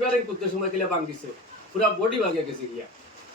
Bearing করতে সময় কিলা ভাঙিছে পুরা বডি ভাঙে গেছে গিয়া।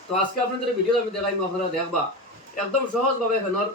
তো আজকে আপনাদের ভিডিও আমি দেখাইম, আপনারা দেখবা একদম সহজভাবে ফ্যানের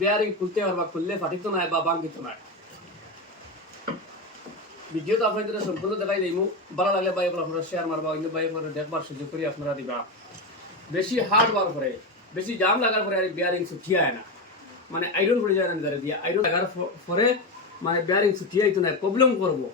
বেয়ারিং খুলতে পারবা, খুললে ফাটিত নাই বা ভাঙিত নাই। ভিডিওটা আপনাদের সম্পূর্ণ দেখাই দিইমু। ভালো লাগলে ভাই আপনারা শেয়ার মারবা, অন্য ভাই আপনারা দেখবার সুযোগ করে আপনারা দিবা। বেশি হার্ড ওয়ার করে, বেশি জাম লাগার পরে আর বেয়ারিং ছুটিয়ে আয় না, মানে আয়রন পড়ে যায় না ভিতরে দিয়ে। আয়রন লাগার পরে মানে বেয়ারিং ছুটিয়ে আইতো না, প্রবলেম করবো।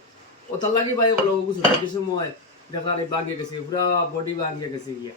ওটার লাগি ভাই বলো ছুটার সময় দেখার ভাঙিয়ে গেছে, পুরা বডি ভাঙিয়ে গেছে গিয়া।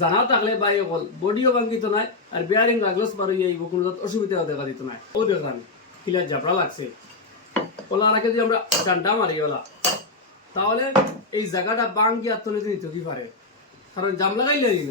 জানা থাকলে ভাই বল বডিও ভাঙিত নাই আর বেয়ারিং লাগলো পারো এই কোনো অসুবিধা দেখা দিত না। ও দেখান কিলার জাবড়া লাগছে, ওলা রাখে যদি আমরা ডান্ডা মারি ওলা, তাহলে এই জায়গাটা ভাঙিয়ে তলে নিতে কি পারে, কারণ জাম লাগাইলে দিল,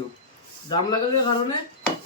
জাম লাগাইলে কারণে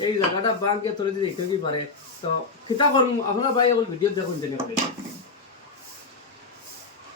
এই জায়গাটা ভাঙিয়ে তলে দিতে কি পারে। তো কিতা করুন আপনারা ভাই বল ভিডিও দেখুন জেনে করে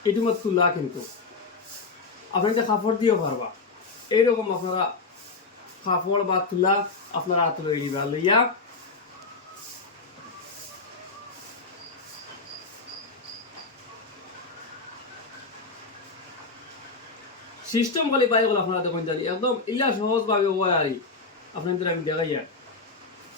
এটি মত তুলা, কিন্তু আপনাদের কাপড় দিয়েও পারবা। এইরকম আপনারা কাপড় বা তুলা আপনারা হাতে লইবা, লইয়া সিস্টেম বলে পাই গেল আপনারা দেখুন জানি একদম ইলা সহজ ভাবে ওয়াই আর আপনাদের আমি দেখাই।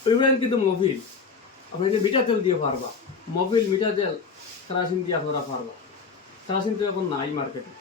ওইগুলো কিন্তু মোবিল আপনাদের মিঠা তেল দিয়ে পারবা, মোবিল মিঠা তেল কেরাসিন দিয়ে আপনারা পারবা। কেরাসিন তো এখন নাই মার্কেটে,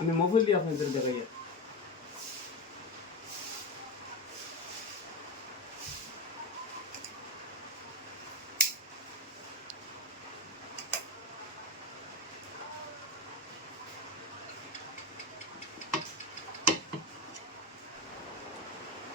আমি মোবিল দিয়ে আপনাদের দেখাই।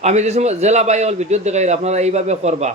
আমি যে সময় জেলা বাই অল ভিডিও দেখাই আপনারা এইভাবে করবা,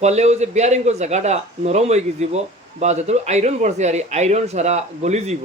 করলেও যে বিয়ারিংয়ের জায়গাটা নরম হয়ে গিয়েছিল বা যত আয়রন পড়ছে আর আয়রন সারা গলি যাব,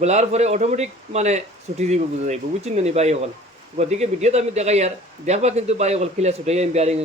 গলার পরে অটোমেটিক মানে ছুটি দিব, বুঝে যাইব, বুঝছেন না বাই হল। গতিকে ভিডিওতে আমি দেখাই আর দেখবা কিন্তু বাই হল খিলে ছুটাই বিয়ারিং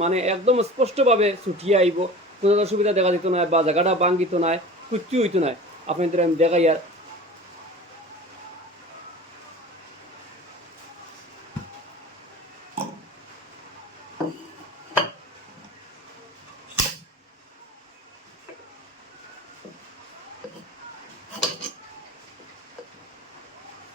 মানে একদম স্পষ্টভাবে ছুটিয়ে আইব, কোনো অসুবিধা দেখা দিত না বা জায়গাটা ভাঙিত নাই, কুচ্চু হইতো না। আপনাদের আমি দেখাই আর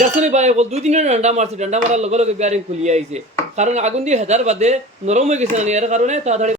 দেখুন ভাই বল 2-3 ডান্ডা মারছে, ডান্ডা মারার লগে লগে বিয়ারিং খুলিয়ে আইছে, কারণ আগুন দিয়ে হেতার বাদে নরম হয়ে গেছে না, এর কারণে তাড়াতাড়ি